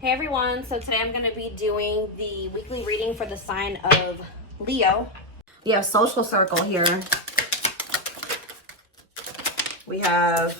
Hey everyone, so today I'm going to be doing the weekly reading for the sign of Leo. We have social circle here. We have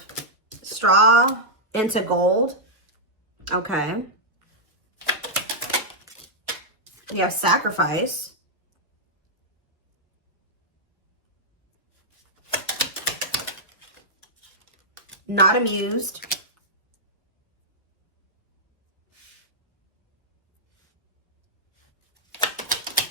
straw into gold. Okay. We have sacrifice. Not amused.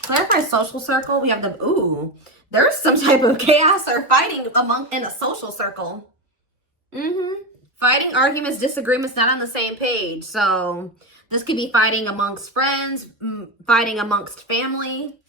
Clarify social circle. We have the, ooh, there's some type of chaos or fighting in a social circle. Fighting, arguments, disagreements, not on the same page. So this could be fighting amongst friends, fighting amongst family.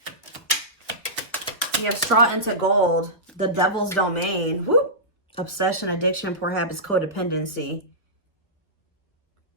We have straw into gold. The devil's domain. Whoop. Obsession, addiction, poor habits, codependency.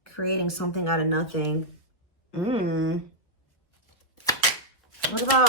Creating something out of nothing. What about,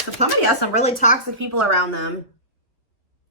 so somebody has some really toxic people around them.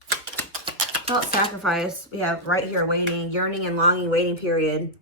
What about sacrifice? We have right here, waiting, yearning and longing, waiting period.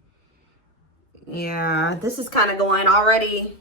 Yeah, this is kind of going already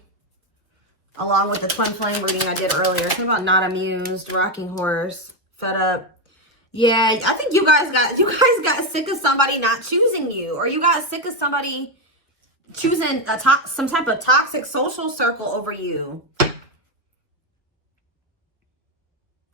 along with the twin flame reading I did earlier. What about not amused, rocking horse, fed up? Yeah, I think you guys got sick of somebody not choosing you, or you got sick of somebody choosing some type of toxic social circle over you.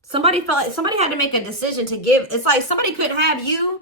Somebody felt like somebody had to make a decision to give. It's like somebody couldn't have you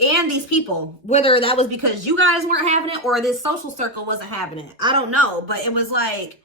and these people, whether that was because you guys weren't having it or this social circle wasn't having it. I don't know, but it was like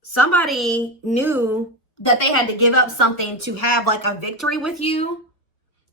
somebody knew that they had to give up something to have like a victory with you.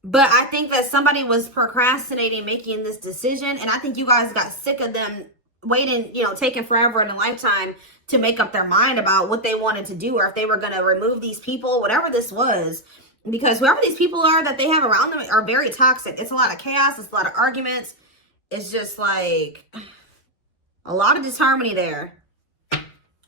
But I think that somebody was procrastinating making this decision. And I think you guys got sick of them waiting, you know, taking forever in a lifetime to make up their mind about what they wanted to do, or if they were going to remove these people, whatever this was. Because whoever these people are that they have around them are very toxic. It's a lot of chaos. It's a lot of arguments. It's just like a lot of disharmony there.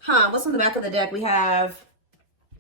What's on the back of the deck? We have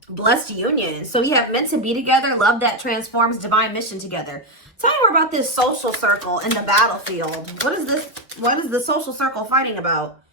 blessed union. So we have meant to be together, love that transforms, divine mission together. Tell me more about this social circle in the battlefield. What is this? What is the social circle fighting about?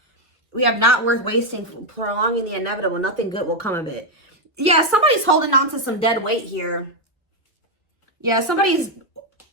We have not worth wasting, prolonging the inevitable. Nothing good will come of it. Yeah, somebody's holding on to some dead weight here. Yeah, somebody's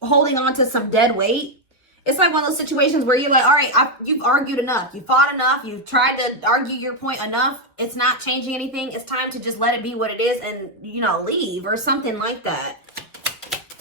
holding on to some dead weight. It's like one of those situations where you're like, all right, you've argued enough. You fought enough. You've tried to argue your point enough. It's not changing anything. It's time to just let it be what it is and, you know, leave or something like that.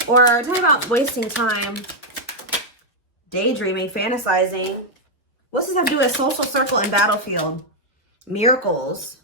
Or tell me about wasting time, daydreaming, fantasizing. What's this have to do with social circle and battlefield? Miracles.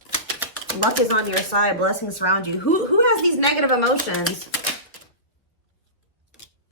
Luck is on your side. Blessings surround you. Who has these negative emotions?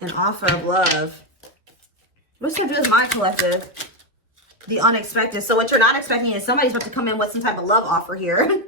An offer of love. What's that do with my collective? The unexpected. So what you're not expecting is somebody's about to come in with some type of love offer here.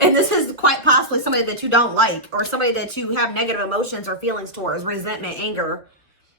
And this is quite possibly somebody that you don't like, or somebody that you have negative emotions or feelings towards, resentment, anger.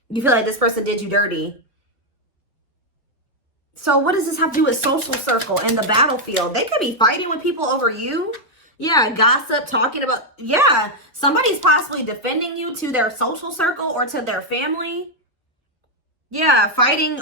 You feel like this person did you dirty. So what does this have to do with social circle and the battlefield? They could be fighting with people over you. Yeah, gossip, talking about, yeah, somebody's possibly defending you to their social circle or to their family. Yeah, fighting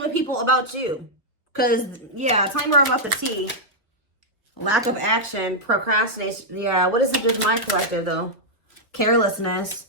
with people about you. Because, yeah, tell me more about the T. Lack of action, procrastination. Yeah, what does it do with my collective, though? Carelessness.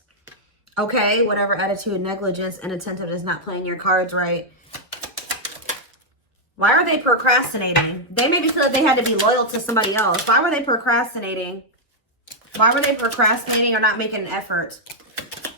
Okay, whatever attitude, negligence, and attentiveness, not playing your cards right. Why are they procrastinating? They maybe feel like they had to be loyal to somebody else. Why were they procrastinating? Why were they procrastinating or not making an effort?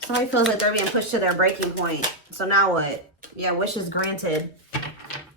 Somebody feels like they're being pushed to their breaking point. So now what? Yeah, wishes granted.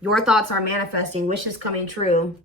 Your thoughts are manifesting. Wishes coming true.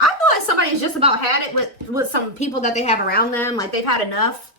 I feel like somebody's just about had it with some people that they have around them. Like they've had enough.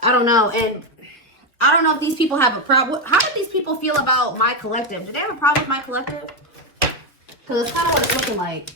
I don't know. And I don't know if these people have a problem. How do these people feel about my collective? Do they have a problem with my collective? Because it's kind of what it's looking like.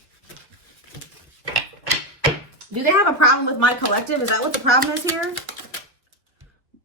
Do they have a problem with my collective? Is that what the problem is here?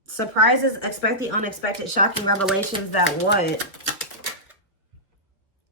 Surprises, expect the unexpected, shocking revelations that what?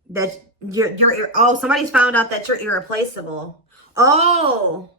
That you're oh, somebody's found out that you're irreplaceable. Oh.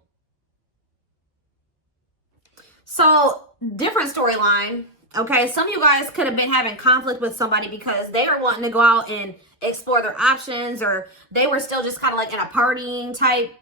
So, different storyline. Okay, some of you guys could have been having conflict with somebody because they are wanting to go out and explore their options, or they were still just kind of like in a partying type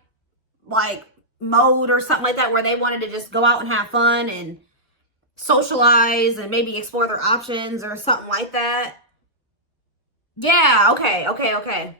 like mode or something like that, where they wanted to just go out and have fun and socialize and maybe explore their options or something like that. Yeah, okay.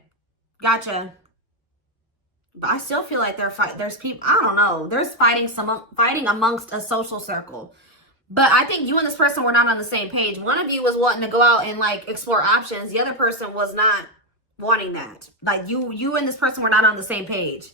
Gotcha. But I still feel like there's people, I don't know, there's fighting amongst a social circle. But I think you and this person were not on the same page. One of you was wanting to go out and like explore options. The other person was not wanting that. Like you and this person were not on the same page.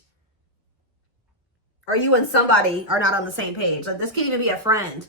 Or you and somebody are not on the same page. Like this could even be a friend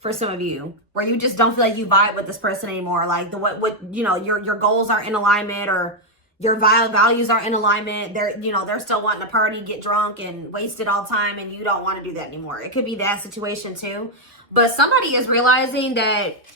for some of you, where you just don't feel like you vibe with this person anymore. Like what you know, your goals aren't in alignment, or your values aren't in alignment. They're still wanting to party, get drunk, and waste it all the time, and you don't want to do that anymore. It could be that situation too. But somebody is realizing that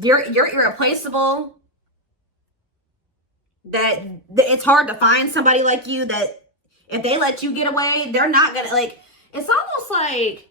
you're irreplaceable, that it's hard to find somebody like you, that if they let you get away, they're not gonna, like, it's almost like,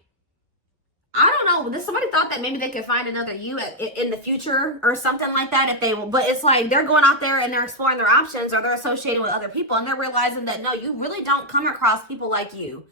I don't know, somebody thought that maybe they could find another you in the future or something like that if they, but it's like they're going out there and they're exploring their options, or they're associating with other people, and they're realizing that no, you really don't come across people like you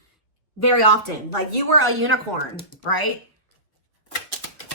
very often. Like you were a unicorn, right?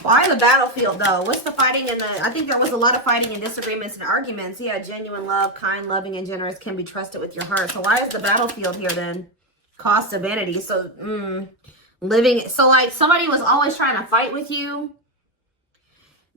Why the battlefield though? What's the fighting and I think there was a lot of fighting and disagreements and arguments. Yeah, genuine love, kind, loving, and generous, can be trusted with your heart. So why is the battlefield here then? Cost of vanity. So living, so like somebody was always trying to fight with you.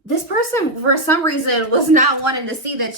This person for some reason was not wanting to see that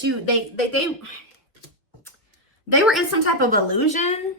they were in some type of illusion.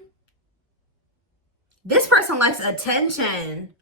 This person likes attention.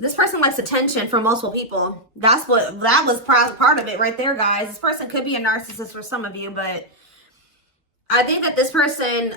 This person likes attention from multiple people. That was part of it right there, guys. This person could be a narcissist for some of you, but I think that this person,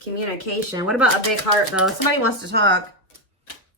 communication. What about a big heart though? Somebody wants to talk.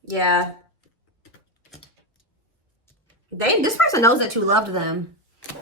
Yeah. This person knows that you loved them,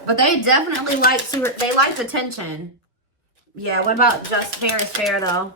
but they definitely liked attention. Yeah, what about just fair is fair, though?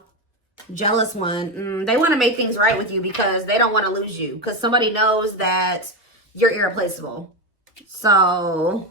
Jealous one. They want to make things right with you because they don't want to lose you. Because somebody knows that you're irreplaceable. So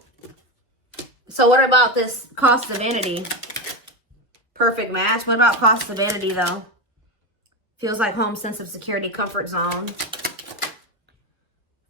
what about this cost of vanity? Perfect match. What about cost of vanity, though? Feels like home, sense of security, comfort zone.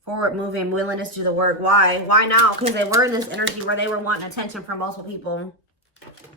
Forward moving, willingness to do the work. Why? Why now? Because they were in this energy where they were wanting attention from multiple people.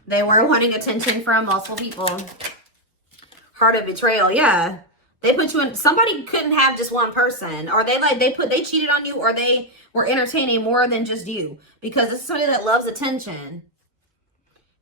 They were wanting attention from multiple people. Heart of betrayal. Yeah. They put you in, somebody couldn't have just one person, or they cheated on you, or they were entertaining more than just you, because this is somebody that loves attention.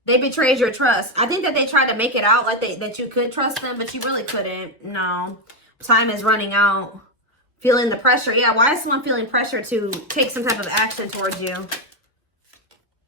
They betrayed your trust. I think that they tried to make it out like that you could trust them, but you really couldn't. No. Time is running out. Feeling the pressure. Yeah, why is someone feeling pressure to take some type of action towards you?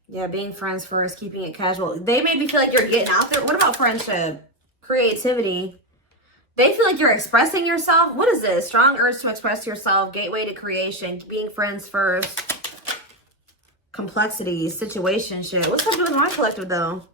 Yeah, being friends first, keeping it casual. They maybe feel like you're getting out there. What about friendship? Creativity. They feel like you're expressing yourself. What is this? Strong urge to express yourself. Gateway to creation. Being friends first. Complexity. Situationship. What's up with my collective, though?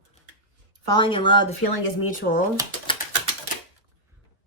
Falling in love. The feeling is mutual.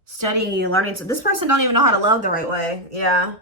Studying you. Learning to... This person don't even know how to love the right way. Yeah.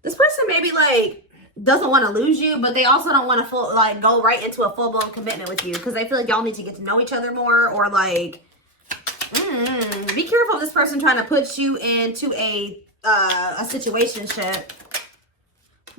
This person maybe, like... doesn't want to lose you, but they also don't want to go right into a full-blown commitment with you, because they feel like y'all need to get to know each other more, or like be careful of this person trying to put you into a situationship.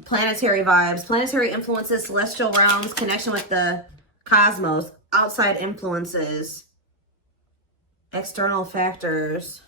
Planetary vibes, planetary influences, celestial realms, connection with the cosmos, outside influences, external factors,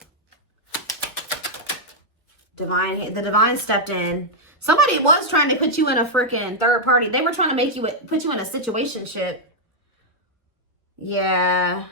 the divine stepped in. Somebody was trying to put you in a freaking third party. They were trying to put you in a situationship. Yeah.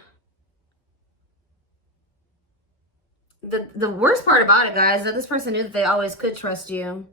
The worst part about it, guys, is that this person knew that they always could trust you.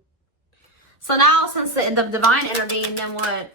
So now, since the divine intervened, then what?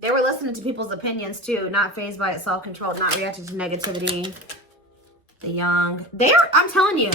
They were listening to people's opinions too, not fazed by it, self-controlled, not reacting to negativity. The young. I'm telling you,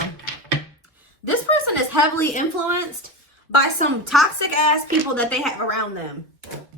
this person is heavily influenced by some toxic ass people that they have around them,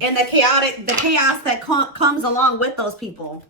and the chaos that comes along with those people.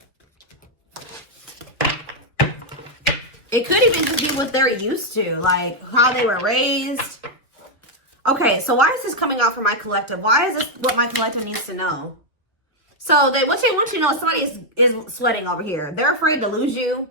It could even just be what they're used to, like how they were raised. Okay, so why is this coming out for my collective? Why is this what my collective needs to know? So what they want you to know is somebody is sweating over here. They're afraid to lose you.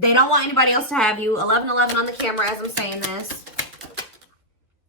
They don't want anybody else to have you. 1111 on the camera as I'm saying this.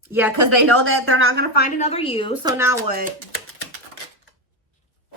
Yeah, because they know that they're not going to find another you. So now what?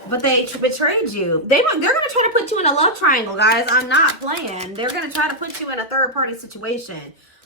But they betrayed you. They're going to try to put you in a love triangle, guys. I'm not playing. They're going to try to put you in a third-party situation.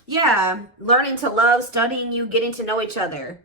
Yeah, learning to love, studying you, getting to know each other.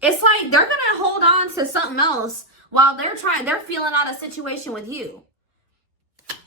It's like they're going to hold on to something else while they're feeling out a situation with you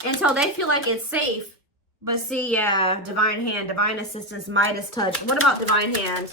until they feel like it's safe. But see, yeah, divine hand, divine assistance, Midas touch. What about divine hand?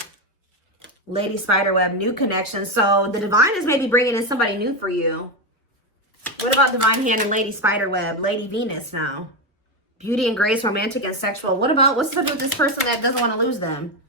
Lady Spiderweb, new connection. So the divine is maybe bringing in somebody new for you. What about divine hand and Lady Spiderweb? Lady Venus now. Beauty and grace, romantic and sexual. What's up with this person that doesn't want to lose them?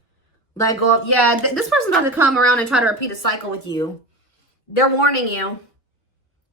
Let go of, yeah, this person's about to come around and try to repeat a cycle with you. They're warning you.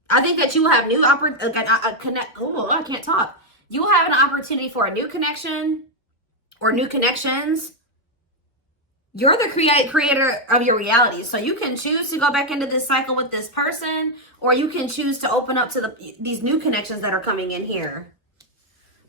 I think that you will have new I can't talk. You will have an opportunity for a new connection or new connections. You're the creator of your reality. So you can choose to go back into this cycle with this person, or you can choose to open up to these new connections that are coming in here.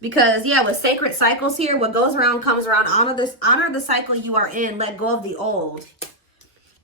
Because, yeah, with sacred cycles here, what goes around comes around. Honor the cycle you are in. Let go of the old.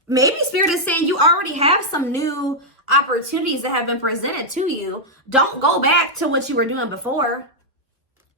Maybe Spirit is saying you already have some new opportunities that have been presented to you. Don't go back to what you were doing before.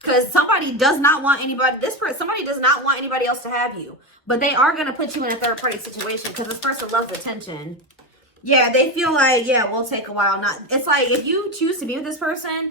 Because somebody does not want somebody does not want anybody else to have you. But they are going to put you in a third-party situation because this person loves attention. Yeah, they feel like, yeah, we'll take a while. It's like if you choose to be with this person,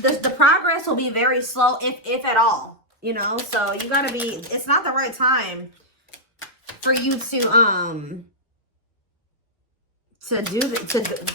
the progress will be very slow, if at all. You know, so you got to be, it's not the right time for you to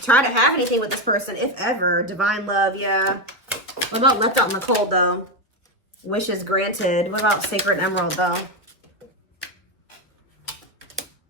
try to have anything with this person, if ever. Divine love, yeah. What about left out in the cold, though? Wishes granted. What about sacred emerald, though?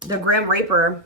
The Grim Reaper.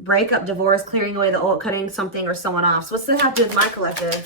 Breakup, divorce, clearing away the old, cutting something or someone off. So what's this have to do with my collective?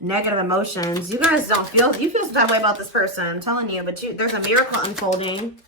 Negative emotions. You guys you feel some type of way about this person. I'm telling you, but there's a miracle unfolding.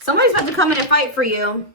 Somebody's about to come in and fight for you.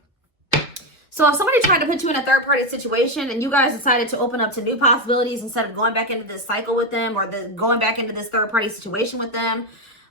So if somebody tried to put you in a third-party situation and you guys decided to open up to new possibilities instead of going back into this cycle with them or going back into this third-party situation with them,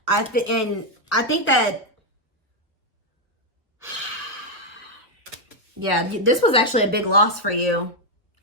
I think that, yeah, this was actually a big loss for you.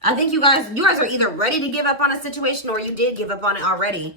I think you guys are either ready to give up on a situation or you did give up on it already.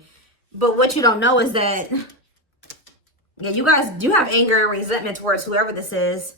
But what you don't know is that, yeah, you guys do have anger and resentment towards whoever this is.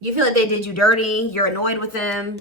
You feel like they did you dirty. You're annoyed with them.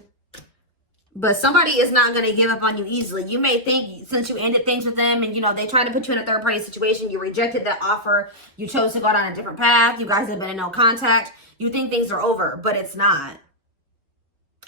But somebody is not going to give up on you easily. You may think since you ended things with them and, you know, they tried to put you in a third-party situation, you rejected that offer, you chose to go down a different path, you guys have been in no contact, you think things are over, but it's not.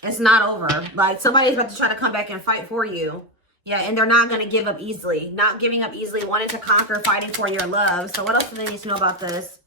It's not over. Like, somebody's about to try to come back and fight for you. Yeah, and they're not going to give up easily. Not giving up easily, wanting to conquer, fighting for your love. So what else do they need to know about this?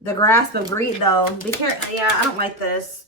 The grasp of greed, though. Be careful. Yeah, I don't like this.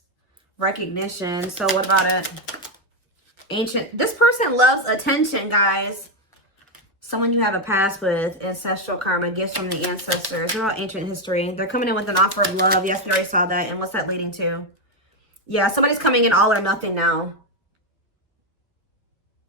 Recognition. So what about it? Ancient. This person loves attention, guys. Someone you have a past with. Ancestral karma. Gifts from the ancestors. What about ancient history? They're coming in with an offer of love. Yes, we already saw that. And what's that leading to? Yeah, somebody's coming in all or nothing now.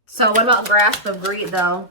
So what about grasp of greed, though?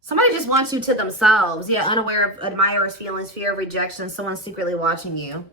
Somebody just wants you to themselves. Yeah, unaware of admirers' feelings, fear of rejection, someone secretly watching you.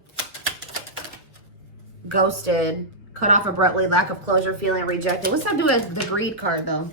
Ghosted, cut off abruptly, lack of closure, feeling rejected. What's that do with the greed card, though?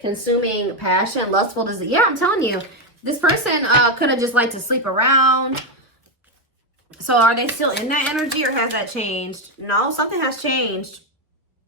Consuming passion, lustful desire. Yeah, I'm telling you, this person could have just liked to sleep around. So are they still in that energy or has that changed? No, something has changed.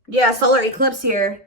Yeah, solar eclipse here.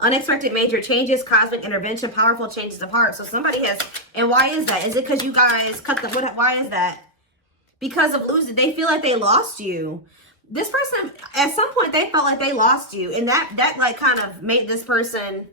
Unexpected major changes, cosmic intervention, powerful changes of heart. So somebody has, and why is that? Is it because you guys cut the, why is that? Because of losing, they feel like they lost you. This person, at some point, they felt like they lost you. And that like kind of made this person,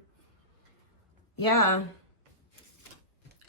yeah.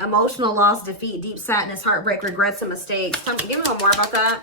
Emotional loss, defeat, deep sadness, heartbreak, regrets, and mistakes. Give me a little more about that.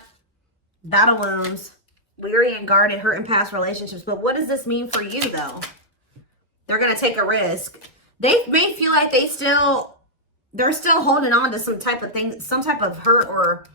Battle wounds, weary and guarded, hurt in past relationships. But what does this mean for you, though? They're going to take a risk. They may feel like they still They're still holding on to some type of thing, some type of hurt or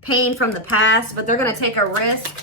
pain from the past, but they're going to take a risk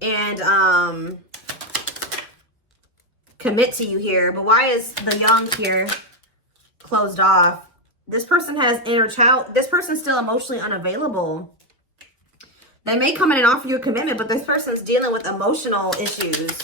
and commit to you here. But why is the young here closed off? This person has inner child. This person's still emotionally unavailable. They may come in and offer you a commitment, but this person's dealing with emotional issues.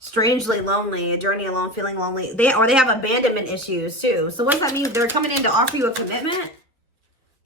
Strangely lonely, a journey alone, feeling lonely. They have abandonment issues too. So what does that mean? They're coming in to offer you a commitment.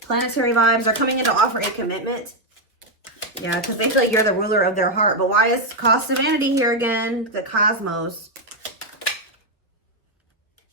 Planetary vibes are coming in to offer a commitment. Yeah, because they feel like you're the ruler of their heart. But why is cost of vanity here again? The cosmos.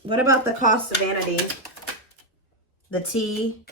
What about the cost of vanity? The T.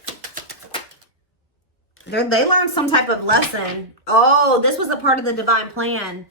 They learned some type of lesson. Oh, this was a part of the divine plan.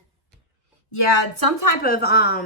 Yeah, some type of,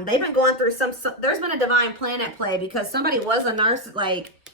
they've been going through there's been a divine plan at play because somebody was a narcissist, like,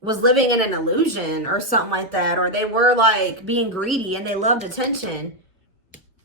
was living in an illusion or something like that. Or they were, like, being greedy and they loved attention.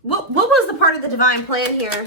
What was the part of the divine plan here?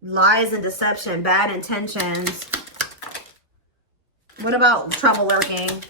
Lies and deception, bad intentions. What about trouble lurking?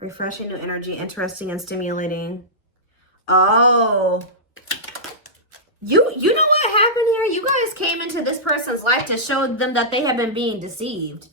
Refreshing new energy, interesting and stimulating. Oh. You know what happened here? You guys came into this person's life to show them that they have been being deceived.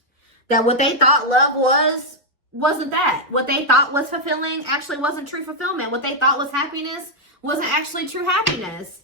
That what they thought love wasn't that. What they thought was fulfilling actually wasn't true fulfillment. What they thought was happiness wasn't actually true happiness.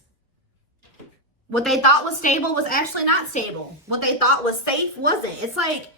What they thought was stable was actually not stable. What they thought was safe wasn't. It's like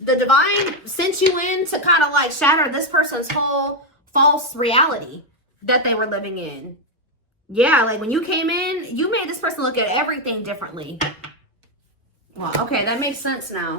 the divine sent you in to kind of like shatter this person's whole false reality that they were living in. Yeah, like when you came in, you made this person look at everything differently. Well, okay, that makes sense now.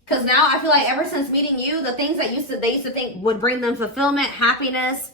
Because now I feel like ever since meeting you, the things that they used to think would bring them fulfillment, happiness,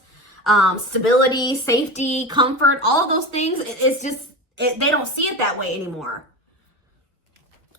stability, safety, comfort, all of those things, it's just, they don't see it that way anymore.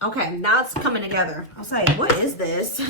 Okay, now it's coming together. I was like, what is this?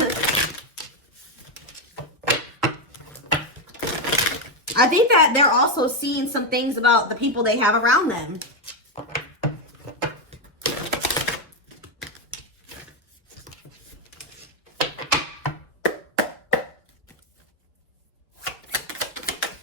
I think that they're also seeing some things about the people they have around them.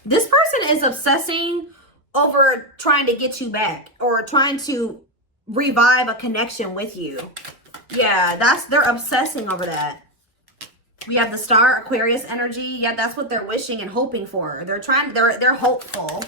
This person is obsessing over trying to get you back or trying to revive a connection with you. Yeah, they're obsessing over that. We have the star, Aquarius energy. Yeah, that's what they're wishing and hoping for. They're hopeful.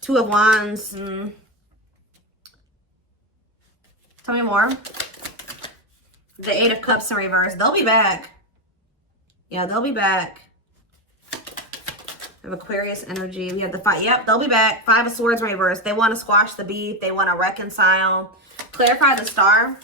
Two of Wands. Tell me more. The Eight of Cups in reverse. They'll be back. Yeah, they'll be back. We have Aquarius energy. We have the five. Yep, they'll be back. Five of Swords in reverse. They want to squash the beef. They want to reconcile. Clarify the star.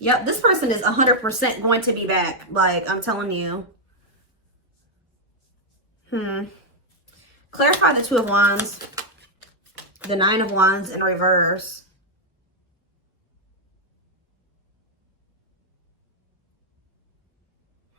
Yep, this person is 100% going to be back. Like, I'm telling you. Clarify the Two of Wands. The Nine of Wands in reverse.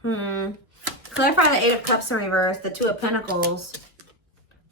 Clarify the Eight of Cups in reverse. The Two of Pentacles.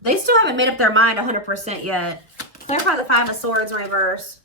They still haven't made up their mind 100% yet. Clarify the Five of Swords in reverse.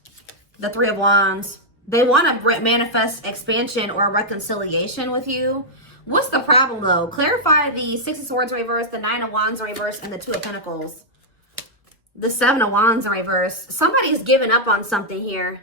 The Three of Wands. They want to manifest expansion or reconciliation with you. What's the problem, though? Clarify the Six of Swords in reverse, the Nine of Wands in reverse, and the Two of Pentacles. The Seven of Wands in reverse. Somebody's giving up on something here.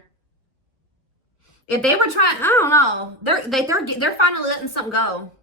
If they were trying, I don't know. They're finally letting something go.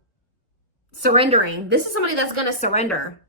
Surrendering. This is somebody that's going to surrender.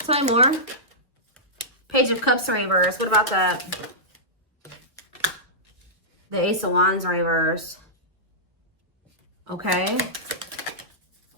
Tell me more. Page of Cups in reverse. What about that? The Ace of Wands in reverse. Okay.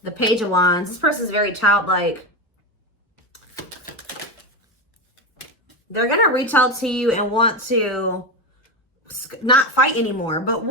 The Page of Wands. This person's very childlike. They're going to reach out to you and want to not fight anymore. But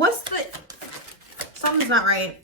something's not right.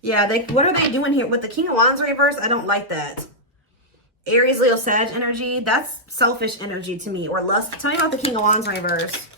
Yeah, what are they doing here? With the King of Wands in reverse, I don't like that. Aries, Leo, Sag energy. That's selfish energy to me. Or lust. Tell me about the King of Wands in reverse.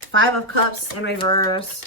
Five of Cups in reverse.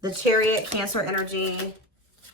The Chariot, Cancer energy.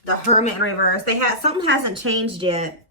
The Hermit in reverse. Something hasn't changed yet.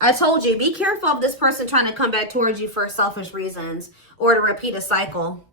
I told you, be careful of this person trying to come back towards you for selfish reasons or to repeat a cycle.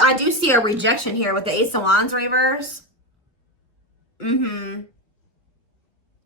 I do see a rejection here with the Ace of Wands reverse.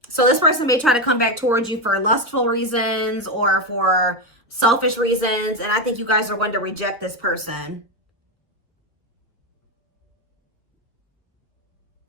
So this person may try to come back towards you for lustful reasons or for selfish reasons. And I think you guys are going to reject this person.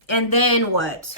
And then what?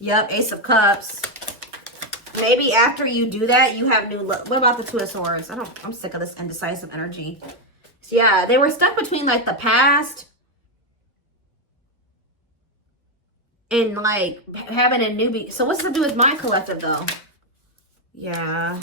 Yep, Ace of Cups. Maybe after you do that, you have new look. What about the Two of Swords? I'm sick of this indecisive energy. So yeah, they were stuck between like the past and like having a newbie. So what's to do with my collective though? Yeah.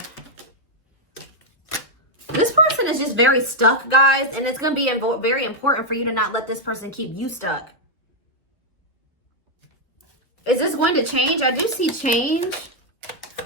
This person is just very stuck, guys. And it's going to be very important for you to not let this person keep you stuck. Is this going to change? I do see change.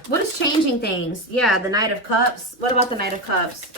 What is changing things? Yeah, the Knight of Cups. What about the Knight of Cups?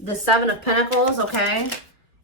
The Seven of Pentacles, okay.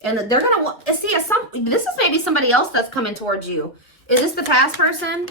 And they're going to see, this is maybe somebody else that's coming towards you. Is this the past person?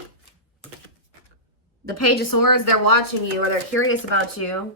The Page of Swords, they're watching you or they're curious about you.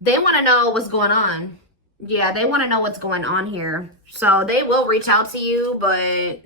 They want to know what's going on. Yeah, they want to know what's going on here. So they will reach out to you, but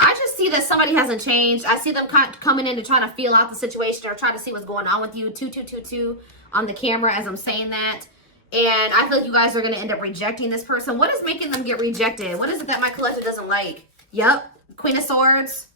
I just see that somebody hasn't changed. I see them coming in to try to feel out the situation or try to see what's going on with you. 2222 on the camera as I'm saying that. And I feel like you guys are going to end up rejecting this person. What is making them get rejected? What is it that my collective doesn't like? Yep. Queen of Swords.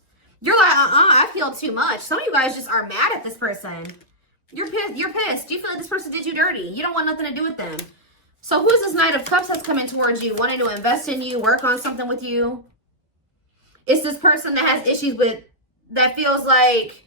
You're like, I feel too much. Some of you guys just are mad at this person. You're pissed. You're pissed. You feel like this person did you dirty. You don't want nothing to do with them. So who's this Knight of Cups that's coming towards you, wanting to invest in you, work on something with you? It's this person that has issues with, that feels like,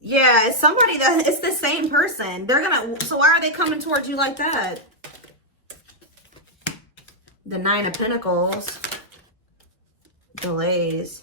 yeah, it's somebody that, it's the same person. They're gonna, so why are they coming towards you like that? The Nine of Pentacles. Delays.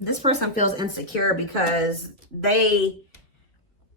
This person feels insecure because they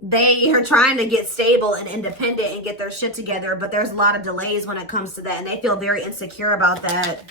are trying to get stable and independent and get their shit together, but there's a lot of delays when it comes to that, and they feel very insecure about that.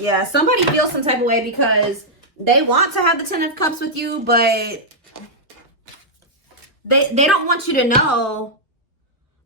Yeah, somebody feels some type of way because they want to have the Ten of Cups with you, but they don't want you to know.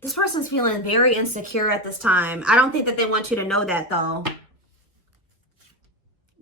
This person's feeling very insecure at this time. I don't think that they want you to know that, though.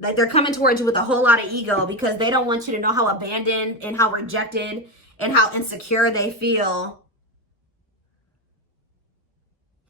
Like, they're coming towards you with a whole lot of ego because they don't want you to know how abandoned and how rejected and how insecure they feel.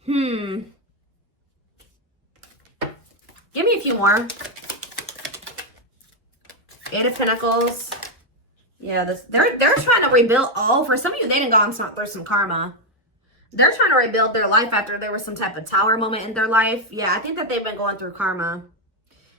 Give me a few more. Eight of Pentacles. Yeah, they're trying to rebuild. Oh, for some of you, they didn't go on through some karma. They're trying to rebuild their life after there was some type of tower moment in their life. Yeah, I think that they've been going through karma.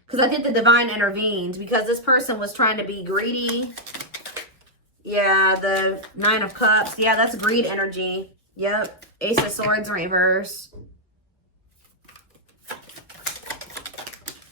Because I think the divine intervened because this person was trying to be greedy. Yeah, the Nine of Cups. Yeah, that's greed energy. Yep. Ace of Swords reverse.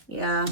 Yeah,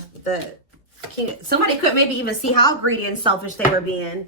somebody could maybe even see how greedy and selfish they were being.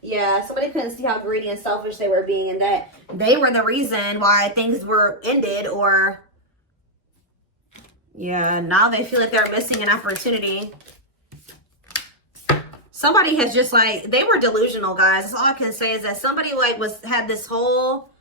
Yeah, somebody couldn't see how greedy and selfish they were being, and that they were the reason why things were ended, or yeah, now they feel like they're missing an opportunity. Somebody has just like, they were delusional, guys. That's all I can say is that somebody like had this whole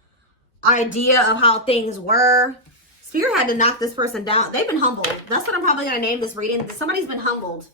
idea of how things were. Spirit had to knock this person down. They've been humbled. That's what I'm probably going to name this reading. Somebody's been humbled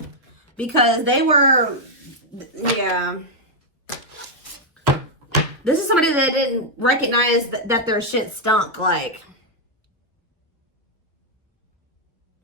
because they were, yeah. This is somebody that didn't recognize that their shit stunk. Like,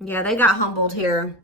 yeah, they got humbled here.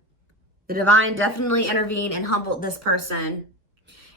The divine definitely intervened and humbled this person.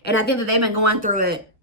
And I think that they've been going through it.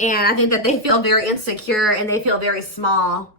And I think that they feel very insecure and they feel very small.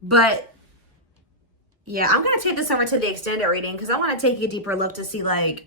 But yeah, I'm going to take this over to the extended reading because I want to take a deeper look to see like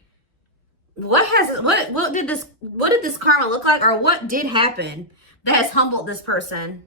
what did this karma look like, or what did happen that has humbled this person,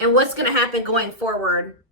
and what's going to happen going forward.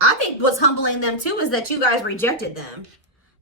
I think what's humbling them too is that you guys rejected them.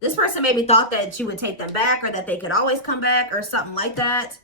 This person maybe thought that you would take them back, or that they could always come back, or something like that.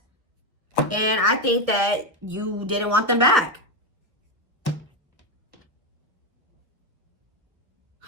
And I think that you didn't want them back.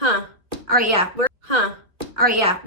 Huh. All right, yeah. All right, yeah.